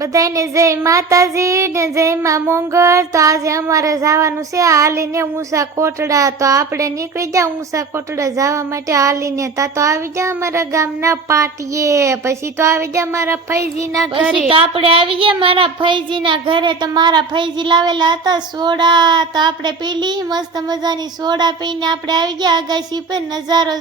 બધાને જય માતાજી ને જય માં મોંગલ। તો આજે અમારે જવાનું છે હાલીને ઊંસા કોટડા। તો આપણે નીકળી જા ઊંસા કોટડા જવા માટે હાલીને। તા તો આવી જા અમારા ગામના પાટીએ, પછી તો આવી જા મારા ફૈજીના ઘરે, પછી તો આપણે આવી જા મારા ફૈજીના ઘરે। તો મારા ફૈજી લાવેલા હતા સોડા, તો આપણે પી લી મસ્ત મજાની સોડા પીને આપણે આવી ગયા અગાસી પર નજારો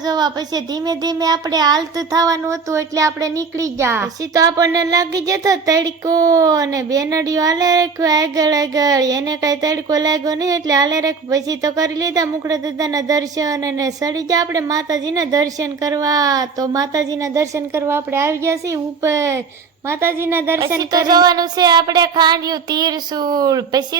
જોવા। પછી ધીમે ધીમે આપણે હાલતું થવાનું હતું એટલે આપણે નીકળી ગયા। પછી તો આપણને લાગી જતો તડકો અને બેનડીઓ હાલે રાખ્યો આગળ આગળ, એને કઈ તડકો લાગ્યો નહીં એટલે હાલે રાખ્યું। પછી તો કરી લીધા મુખડા દાદાના દર્શન અને સડી જા આપણે માતાજીના દર્શન કરવા। તો માતાજીના દર્શન કરવા આપણે આવી ગયા છીએ ઉપર માતાજીના દર્શન કરવાનું છે આપણે ખાંડ્યું તીરસુલ। પછી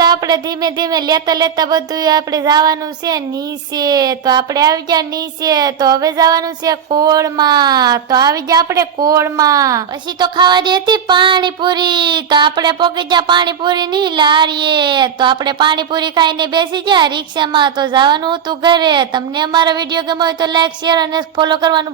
તો આપણે ધીમે ધીમે લેતા લેતા બધું આપણે જવાનું છે નીચે। તો આપણે આવી ગયા નીચે, તો હવે જવાનું છે કોળમાં। તો આવી જા આપણે કોળમાં। પછી તો ખાવાની હતી પાણીપુરી, તો આપણે પોકી જા પાણીપુરી ની લારીએ। તો આપણે પાણીપુરી ખાઈને બેસી જા રિક્ષામાં। તો જવાનું હતું ઘરે। તમને અમારો વિડીયો ગમ્યો હોય તો લાઈક શેર અને ફોલો કરવાનું